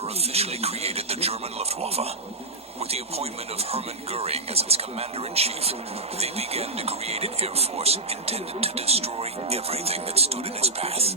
Hitler officially created the German Luftwaffe. With the appointment of Hermann Goering as its commander-in-chief, they began to create an air force intended to destroy everything that stood in its path.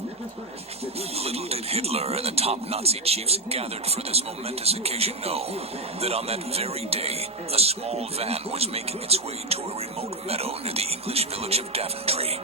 Little did Hitler and the top Nazi chiefs gathered for this momentous occasion know that on that very day, a small van was making its way to a remote meadow near the English village of Daventry.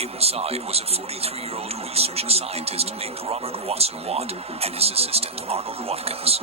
Inside was a 43-year-old research scientist named Robert Watson Watt and his assistant Arnold Watkins.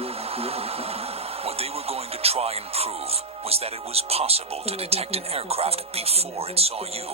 What they were going to try and prove was that it was possible to detect an aircraft before it saw you.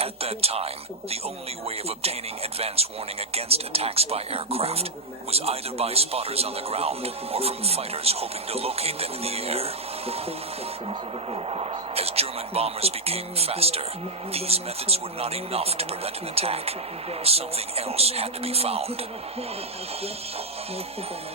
At that time, the only way of obtaining advance warning against attacks by aircraft was either by spotters on the ground or from fighters hoping to locate them in the air. As German bombers became faster, these methods were not enough to prevent an attack. Something else had to be found.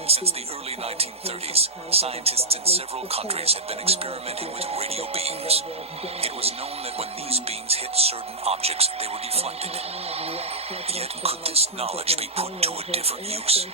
Since the early 1930s, scientists in several countries had been experimenting with radio beams. It was known that when these beams hit certain objects, they were deflected. Yet, could this knowledge be put to a different use?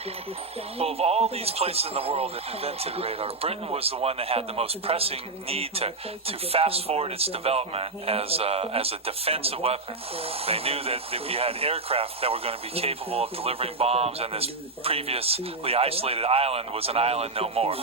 Well, of all these places in the world that invented radar, Britain was the one that had the most pressing need to fast forward its development as a defensive weapon. They knew that if you had aircraft that were going to be capable of delivering bombs, and this previously isolated island was an island no more.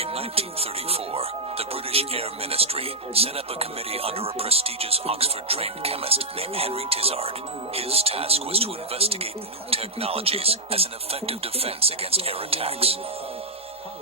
In 1934, the British Air Ministry set up a committee under a prestigious Oxford-trained chemist named Henry Tizard. His task was to investigate new technologies as an effective defense against air attacks.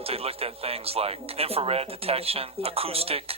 They looked at things like infrared detection, acoustic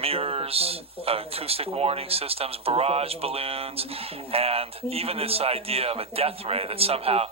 mirrors, acoustic warning systems, barrage balloons, and even this idea of a death ray that somehow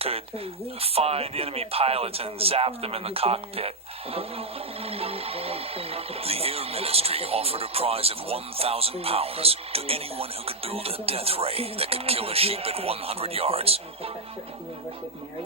could find enemy pilots and zap them in the cockpit. The Air Ministry offered a prize of £1,000 to anyone who could build a death ray that could kill a sheep at 100 yards.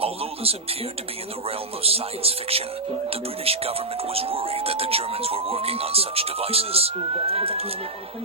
Although this appeared to be in the realm of science fiction, the British government was worried that the Germans were working on such devices.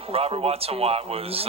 Robert Watson Watt was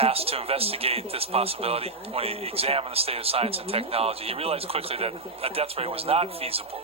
asked to investigate this possibility. When he examined the state of science and technology, he realized quickly that a death ray was not feasible.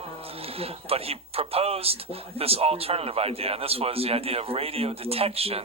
But he proposed this alternative idea, and this was the idea of radio detection.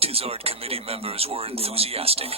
Tizard committee members were enthusiastic,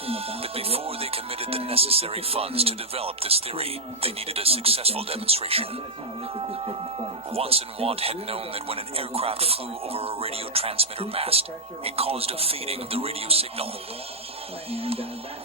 but before they committed the necessary funds to develop this theory, they needed a successful demonstration. Watson Watt had known that when an aircraft flew over a radio transmitter mast, it caused a fading of the radio signal.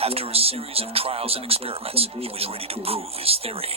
After a series of trials and experiments, he was ready to prove his theory.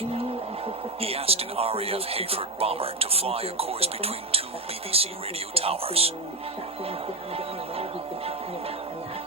He asked an RAF Hayford bomber to fly a course between two BBC radio towers.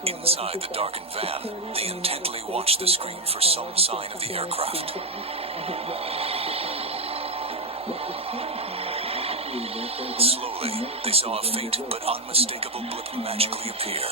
Inside the darkened van, they intently watched the screen for some sign of the aircraft. Slowly, they saw a faint but unmistakable blip magically appear.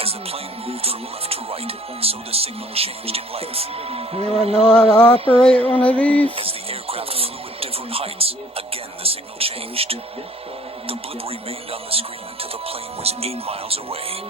As the plane moved from left to right, so the signal changed in length. Anyone know how to operate one of these? As the aircraft flew at different heights, again the signal changed. The blip remained on the screen until the plane was 8 miles away.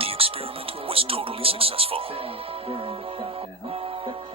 The experiment was totally successful.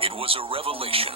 It was a revelation.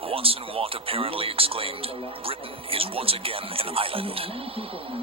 Watson Watt apparently exclaimed, "Britain is once again an island."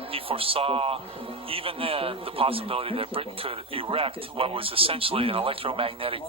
He foresaw, even then, the possibility that Britain could erect what was essentially an electromagnetic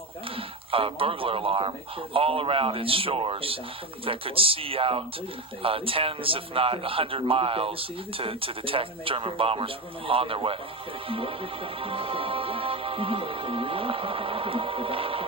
burglar alarm all around its shores that could see out tens, if not 100 miles to detect German bombers on their way.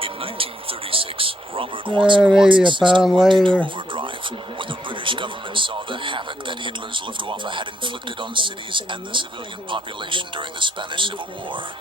In 1936, Robert Watson Watt's system went into overdrive when the British government saw the havoc that Hitler's Luftwaffe had inflicted on cities and the civilian population during the Spanish Civil War.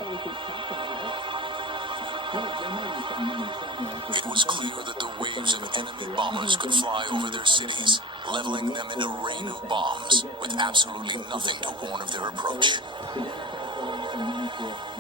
It was clear that the waves of enemy bombers could fly over their cities, leveling them in a rain of bombs, with absolutely nothing to warn of their approach.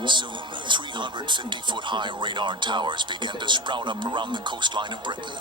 Soon, 350-foot-high radar towers began to sprout up around the coastline of Britain.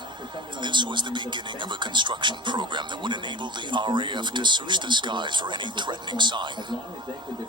This was the beginning of a construction program that would enable the RAF to search the skies for any threatening sign.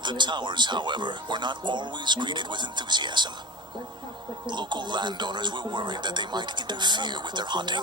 The towers, however, were not always greeted with enthusiasm. Local landowners were worried that they might interfere with their hunting.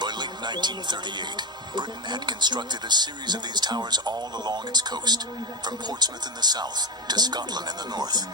By late 1938, Britain had constructed a series of these towers all along its coast, from Portsmouth in the south to Scotland in the north.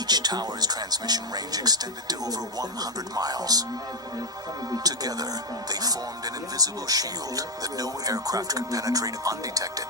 Each tower's transmission range extended to over 100 miles. Together, they formed an invisible shield that no aircraft could penetrate undetected.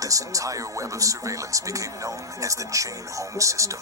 This entire web of surveillance became known as the Chain Home System.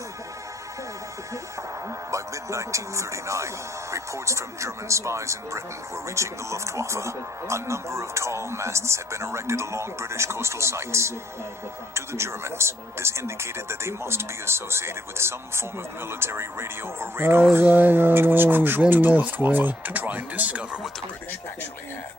By mid-1939, reports from German spies in Britain were reaching the Luftwaffe. A number of tall masts had been erected along British coastal sites. To the Germans, this indicated that they must be associated with some form of military radio or radar. As I know, It was no one's crucial to been the this way. Luftwaffe to try and discover what the British actually had.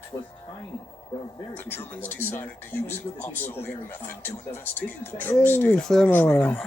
The Germans decided to use an obsolete method to investigate the true state Very of British similar. radar.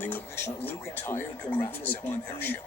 They commissioned the retired Graf Zeppelin airship.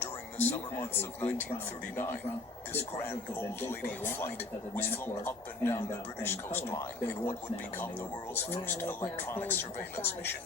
During the summer months of 1939, this grand old lady of flight was flown up and down the British coastline in what would become the world's first electronic surveillance mission.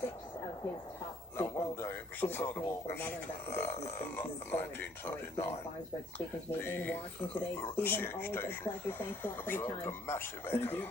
Now, one day, it was the 3rd of August, 1939, the CH station observed a massive echo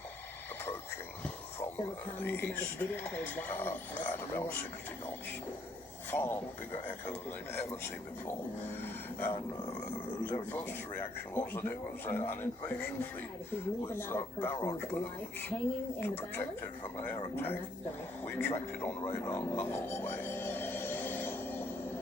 approaching from the east at about 60 knots. Far bigger echo than they'd ever seen before. And their first reaction was that it was an invasion fleet with barrage balloons to protect it from an air attack. We tracked it on radar the whole way.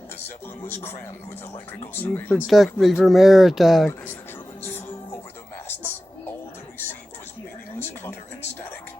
The Zeppelin was crammed with electrical You surveillance protect me from air attack. But as the Germans flew over the masts, all they received was meaningless clutter and static.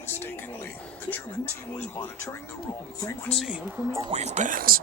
Mistakenly, the German team was monitoring the wrong frequency, or wavebands.